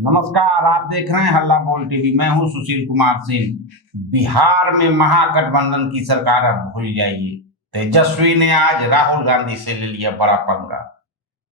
नमस्कार, आप देख रहे हैं हल्ला बोल टीवी। मैं हूं सुशील कुमार सिंह। बिहार में महागठबंधन की सरकार अब भूल जाइए। तेजस्वी ने आज राहुल गांधी से ले लिया बड़ा पंगा।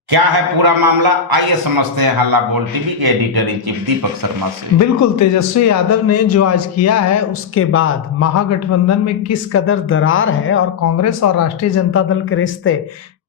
क्या है पूरा मामला, आइए समझते हैं हल्ला बोल टीवी के editor in chief Deepak Sharma से। बिल्कुल, तेजस्वी यादव ने जो आज किया है उसके बाद महागठबंधन में किस कदर दरार है और कांग्रेस और राष्ट्रीय जनता दल के रिश्ते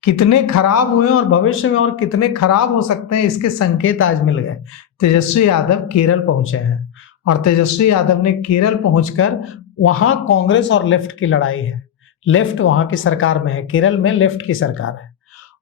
कितने खराब हुए और भविष्य में और कितने खराब हो सकते हैं, इसके संकेत आज मिल गए। तेजस्वी यादव केरल पहुंचे हैं और तेजस्वी यादव ने केरल पहुंचकर वहां कांग्रेस और लेफ्ट की लड़ाई है। लेफ्ट वहां की सरकार में है, केरल में लेफ्ट की सरकार है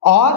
और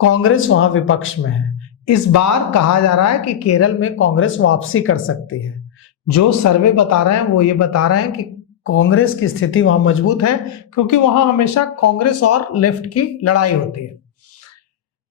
कांग्रेस वहां विपक्ष में है। इस बार कहा जा रहा है कि केरल में कांग्रेस वापसी कर सकती है। जो सर्वे बता रहे हैं वो ये बता रहे हैं कि कांग्रेस की स्थिति वहां मजबूत है, क्योंकि वहां हमेशा कांग्रेस और लेफ्ट की लड़ाई होती है।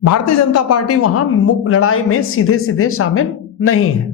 भारतीय जनता पार्टी वहां लड़ाई में सीधे सीधे शामिल नहीं है।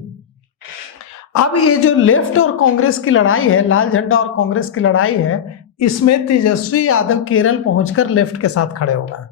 अब ये जो लेफ्ट और कांग्रेस की लड़ाई है, लाल झंडा और कांग्रेस की लड़ाई है, इसमें तेजस्वी यादव केरल पहुंचकर लेफ्ट के साथ खड़े हो गए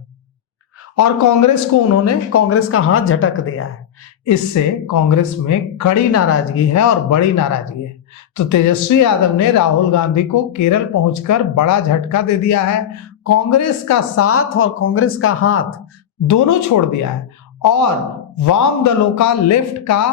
और कांग्रेस को उन्होंने कांग्रेस का हाथ झटक दिया है। इससे कांग्रेस में कड़ी नाराजगी है और बड़ी नाराजगी है। तो तेजस्वी यादव ने राहुल गांधी को केरल पहुंचकर बड़ा झटका दे दिया है। कांग्रेस का साथ और कांग्रेस का हाथ दोनों छोड़ दिया है और वाम दलों का, लेफ्ट का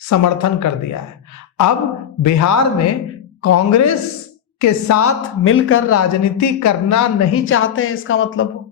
समर्थन कर दिया है। अब बिहार में कांग्रेस के साथ मिलकर राजनीति करना नहीं चाहते हैं, इसका मतलब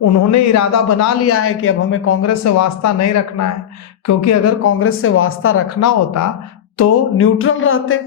उन्होंने इरादा बना लिया है कि अब हमें कांग्रेस से वास्ता नहीं रखना है, क्योंकि अगर कांग्रेस से वास्ता रखना होता तो न्यूट्रल रहते,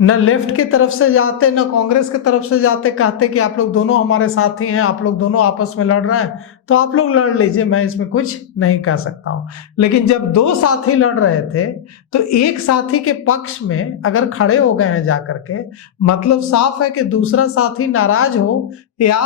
न लेफ्ट की तरफ से जाते न कांग्रेस की तरफ से जाते, कहते कि आप लोग दोनों हमारे साथी हैं, आप लोग दोनों आपस में लड़ रहे हैं तो आप लोग लड़ लीजिए, मैं इसमें कुछ नहीं कह सकता हूं। लेकिन जब दो साथी लड़ रहे थे तो एक साथी के पक्ष में अगर खड़े हो गए हैं जाकर के, मतलब साफ है कि दूसरा साथी नाराज हो या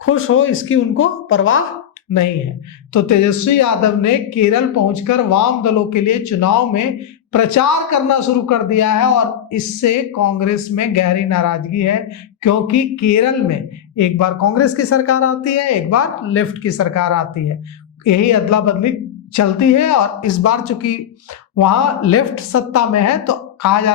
खुश हो, इसकी उनको परवाह नहीं है। तो तेजस्वी यादव ने केरल पहुंचकर वाम दलों के लिए चुनाव में प्रचार करना शुरू कर दिया है और इससे कांग्रेस में गहरी नाराजगी है, क्योंकि केरल में एक बार कांग्रेस की सरकार आती है, एक बार लेफ्ट की सरकार आती है, यही अदला बदली चलती है। और इस बार चूंकि वहां लेफ्ट सत्ता में है तो कहा जा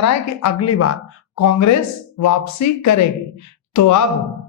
रहा है कि अगली बार कांग्रेस वापसी करेगी। तो अब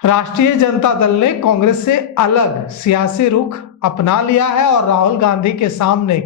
राष्ट्रीय जनता दल ने कांग्रेस से अलग सियासी रुख अपना लिया है और राहुल गांधी के सामने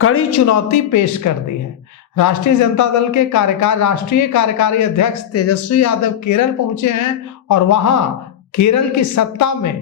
कड़ी चुनौती पेश कर दी है। राष्ट्रीय जनता दल के राष्ट्रीय कार्यकारी अध्यक्ष तेजस्वी यादव केरल पहुंचे हैं और वहां केरल की सत्ता में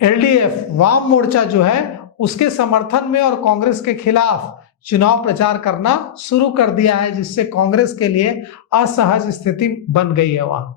एलडीएफ वाम मोर्चा जो है उसके समर्थन में और कांग्रेस के खिलाफ चुनाव प्रचार करना शुरू कर दिया है, जिससे कांग्रेस के लिए असहज स्थिति बन गई है। वहां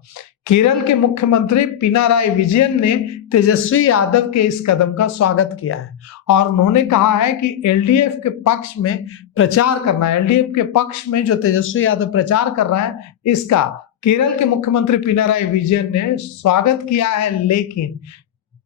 केरल के मुख्यमंत्री पिनाराई विजयन ने तेजस्वी यादव के इस कदम का स्वागत किया है और उन्होंने कहा है कि एलडीएफ के पक्ष में प्रचार करना है, एलडीएफ के पक्ष में जो तेजस्वी यादव प्रचार कर रहा है, इसका केरल के मुख्यमंत्री पिनाराई विजयन ने स्वागत किया है। लेकिन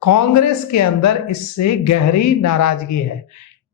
कांग्रेस के अंदर इससे गहरी नाराजगी है।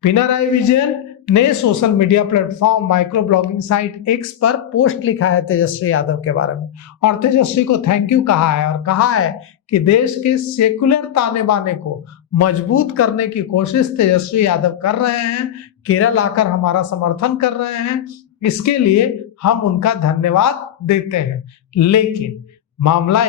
पिनाराई विजयन ने social media platform micro blogging site x पर पोस्ट लिखा है तेजस्वी यादव के बारे में और तेजस्वी को थैंक यू कहा है और कहा है कि देश के सेकुलर ताने बाने को मजबूत करने की कोशिश तेजस्वी यादव कर रहे हैं, केरल आकर हमारा समर्थन कर रहे हैं, इसके लिए हम उनका धन्यवाद देते हैं। लेकिन मामला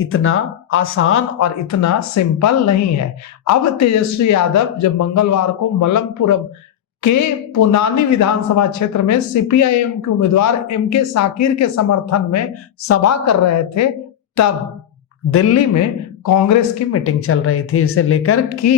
इतना आसान और इतना सिंपल नहीं है। अब तेजस्वी यादव जब मंगलवार को मलमपुरम के पुनानी विधानसभा क्षेत्र में सीपीआईएम के उम्मीदवार एमके साकिर के समर्थन में सभा कर रहे थे, तब दिल्ली में कांग्रेस की मीटिंग चल रही थी इसे लेकर कि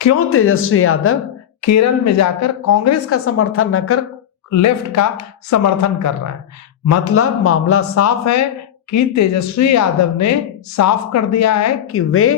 क्यों तेजस्वी यादव केरल में जाकर कांग्रेस का समर्थन न कर लेफ्ट का समर्थन कर रहा है। मतलब मामला साफ है कि तेजस्वी यादव ने साफ कर दिया है कि वे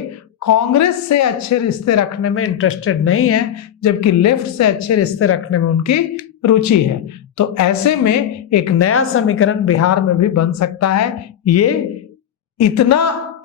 कांग्रेस से अच्छे रिश्ते रखने में इंटरेस्टेड नहीं है, जबकि लेफ्ट से अच्छे रिश्ते रखने में उनकी रुचि है। तो ऐसे में एक नया समीकरण बिहार में भी बन सकता है। ये इतना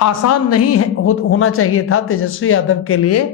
आसान नहीं है, होना चाहिए था तेजस्वी यादव के लिए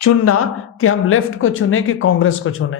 चुनना कि हम लेफ्ट को चुने कि कांग्रेस को चुने।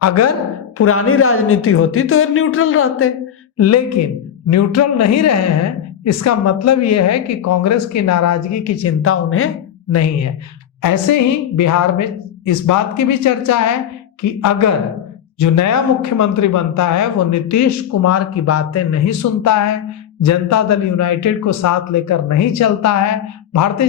अगर पुरानी राजनीति होती तो ये न्यूट्रल रहते, लेकिन न्यूट्रल नहीं रहे हैं, इसका मतलब यह है कि कांग्रेस की नाराजगी की चिंता उन्हें नहीं है। ऐसे ही बिहार में इस बात की भी चर्चा है कि अगर जो नया मुख्यमंत्री बनता है वो नीतीश कुमार की बातें नहीं सुनता है, जनता दल यूनाइटेड को साथ लेकर नहीं चलता है, भारतीय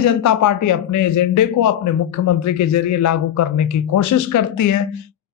जनता पार्टी अपने एजेंडे को अपने मुख्यमंत्री के जरिए लागू करने की कोशिश करती है,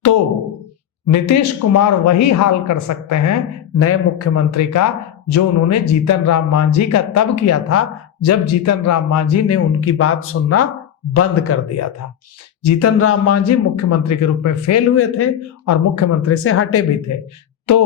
तो नीतीश कुमार वही हाल कर सकते हैं नए मुख्यमंत्री का जो उन्होंने जीतन राम मांझी का तब किया था जब जीतन राम मांझी ने उनकी बात सुनना बंद कर दिया था। जीतन राम मांझी मुख्यमंत्री के रूप में फेल हुए थे और मुख्यमंत्री से हटे भी थे। तो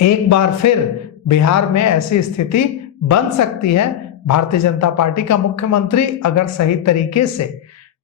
एक बार फिर बिहार में ऐसी स्थिति बन सकती है। भारतीय जनता पार्टी का मुख्यमंत्री अगर सही तरीके से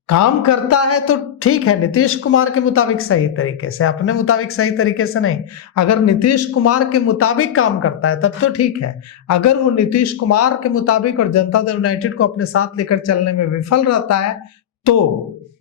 काम करता है तो ठीक है, नीतीश कुमार के मुताबिक सही तरीके से, अपने मुताबिक सही तरीके से नहीं। अगर नीतीश कुमार के मुताबिक काम करता है तब तो ठीक है। अगर वो नीतीश कुमार के मुताबिक और जनता दल यूनाइटेड को अपने साथ लेकर चलने में विफल रहता है तो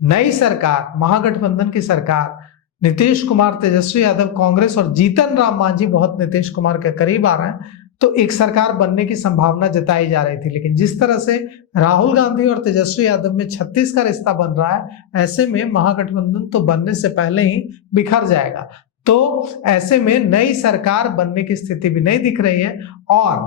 नई सरकार, महागठबंधन की सरकार, नीतीश कुमार, तेजस्वी यादव कांग्रेस और जीतन राम मांझी बहुत नीतीश कुमार के करीब आ रहे हैं, तो एक सरकार बनने की संभावना जताई जा रही थी। लेकिन जिस तरह से राहुल गांधी और तेजस्वी यादव में 36 का रिश्ता बन रहा है, ऐसे में महागठबंधन तो बनने से पहले ही बिखर जाएगा। तो ऐसे में नई सरकार बनने की स्थिति भी नहीं दिख रही है। और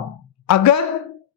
अगर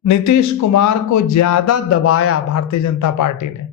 नीतीश कुमार को ज्यादा दबाया भारतीय जनता पार्टी ने,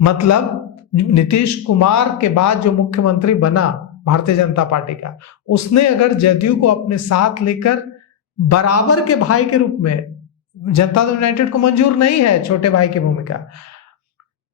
मतलब नीतीश कुमार के बाद जो मुख्यमंत्री बना भारतीय जनता पार्टी का, उसने अगर जदयू को अपने साथ लेकर बराबर के भाई के रूप में, जनता दल यूनाइटेड को मंजूर नहीं है छोटे भाई की भूमिका,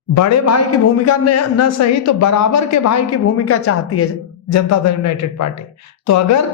बड़े भाई की भूमिका न सही तो बराबर के भाई की भूमिका चाहती है जनता दल यूनाइटेड पार्टी। तो अगर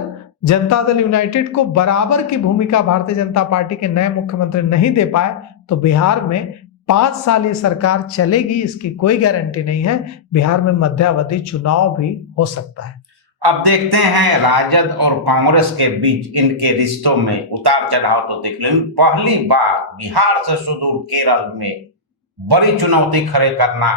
जनता दल यूनाइटेड को बराबर की भूमिका भारतीय जनता पार्टी के नए मुख्यमंत्री नहीं दे पाए तो बिहार में 5 साल ये सरकार चलेगी, इसकी कोई गारंटी नहीं है। बिहार में मध्यावधि चुनाव भी हो सकता है। अब देखते हैं राजद और कांग्रेस के बीच इनके रिश्तों में उतार चढ़ाव तो देख लें। पहली बार बिहार से सुदूर केरल में बड़ी चुनौती खड़े करना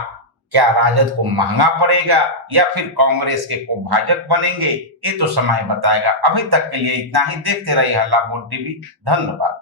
क्या राजद को महंगा पड़ेगा या फिर कांग्रेस के कोभाजक बनेंगे, ये तो समय बताएगा। अभी तक के लिए इतना ही। देखते रहिए हल्ला बोल टीवी। धन्यवाद।